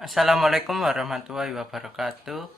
Assalamualaikum warahmatullahi wabarakatuh.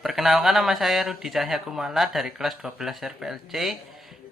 Perkenalkan, nama saya Rudi Cahya Kumala dari kelas 12 RPLC.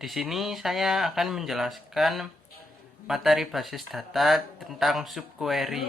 Di sini saya akan menjelaskan materi basis data tentang subquery.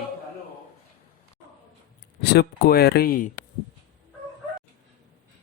Subquery.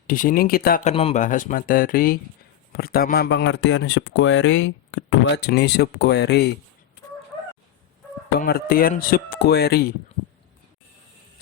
Di sini kita akan membahas materi pertama, pengertian subquery, kedua, jenis subquery. Pengertian subquery.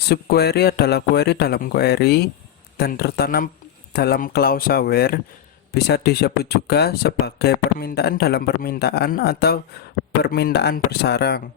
Subquery adalah query dalam query dan tertanam dalam klausa where. Bisa disebut juga sebagai permintaan dalam permintaan atau permintaan bersarang.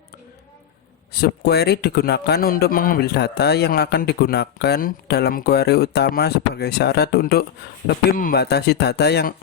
Subquery digunakan untuk mengambil data yang akan digunakan dalam query utama sebagai syarat untuk lebih membatasi data yang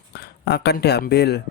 akan diambil.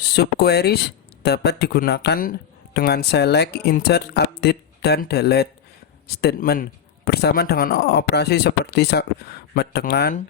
Subqueries dapat digunakan dengan select, insert, update, dan delete statement bersama dengan operasi seperti sama dengan,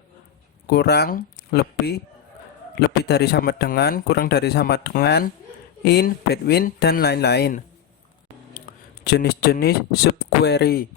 kurang, lebih dari sama dengan, kurang dari sama dengan, in, between, dan lain-lain. Jenis-jenis subquery.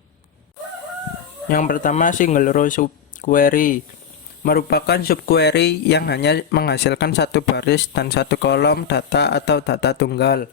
Yang pertama, single row subquery merupakan subquery yang hanya menghasilkan satu baris dan satu kolom data atau data tunggal.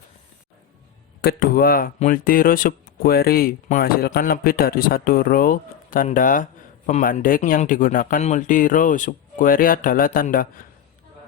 Kedua, multi row subquery menghasilkan lebih dari satu row tanda pembanding. Yang digunakan multi row subquery adalah tanda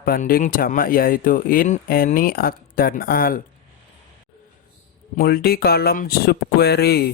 banding jamak, yaitu in, any, dan all. Multi column subquery.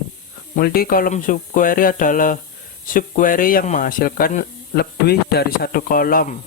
Multi column subquery adalah subquery yang menghasilkan lebih dari satu kolom.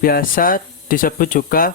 Biasa disebut juga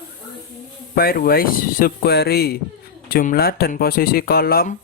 pairwise subquery. Jumlah dan posisi kolom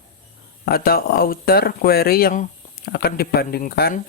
atau outer query yang akan dibandingkan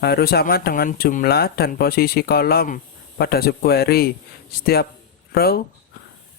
harus sama dengan jumlah dan posisi kolom pada subquery. Setiap row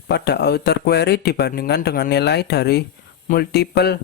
pada outer query dibandingkan dengan nilai dari multiple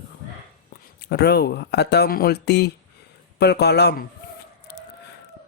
row atau multiple kolom.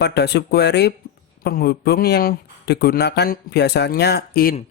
Pada subquery, penghubung yang digunakan biasanya in.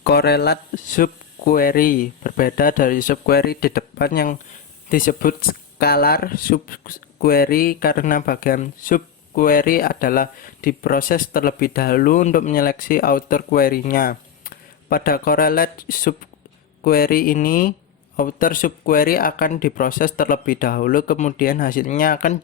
Correlate subquery berbeda dari subquery di depan yang disebut scalar subquery karena bagian subquery adalah diproses terlebih dahulu untuk menyeleksi outer query-nya. Pada correlate subquery ini, outer subquery akan diproses terlebih dahulu, kemudian hasilnya akan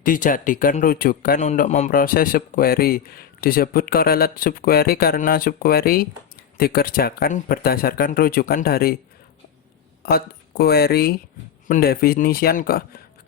dijadikan rujukan untuk memproses subquery. Disebut correlate subquery karena subquery dikerjakan berdasarkan rujukan dari out query. Pendefinisian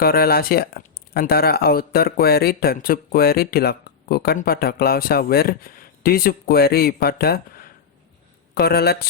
korelasi antara outer query dan subquery dilakukan pada klausa where di subquery. Pada correlate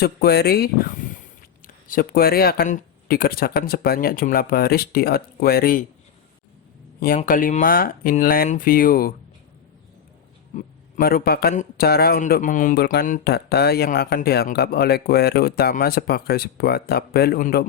subquery akan dikerjakan sebanyak jumlah baris di out query. Yang kelima, inline view merupakan cara untuk mengumpulkan data yang akan dianggap oleh query utama sebagai sebuah tabel untuk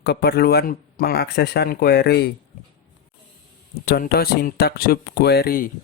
keperluan pengaksesan query. Contoh sintaks subquery.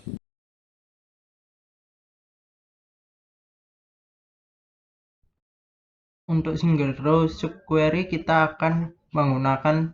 Untuk single row subquery kita akan menggunakan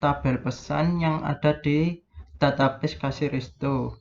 tabel pesan yang ada di database Casiristo.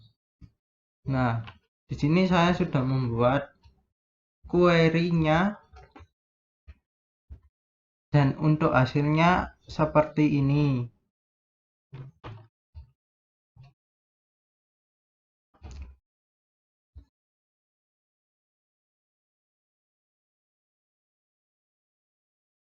Nah, di sini saya sudah membuat query-nya dan untuk hasilnya seperti ini.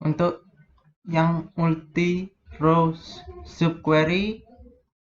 Untuk yang multi row subquery,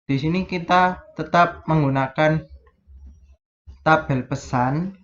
di sini kita tetap menggunakan tabel pesan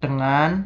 dengan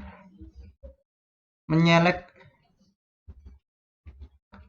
menyelek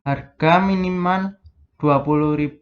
harga minimal 20.000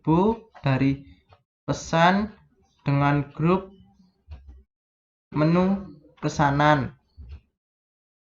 dari pesan dengan grup menu pesanan,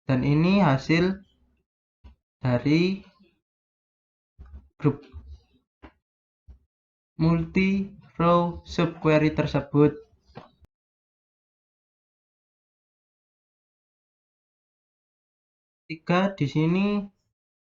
dan ini hasil dari grup multi row subquery tersebut. Di sini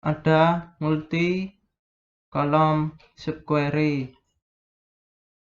ada multi kolom subquery.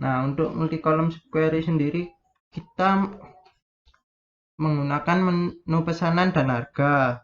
Nah, untuk multi kolom subquery sendiri kita menggunakan menu pesanan dan harga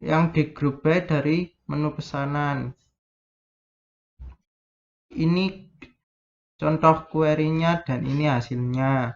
yang di group by dari menu pesanan. Ini contoh query-nya dan ini hasilnya.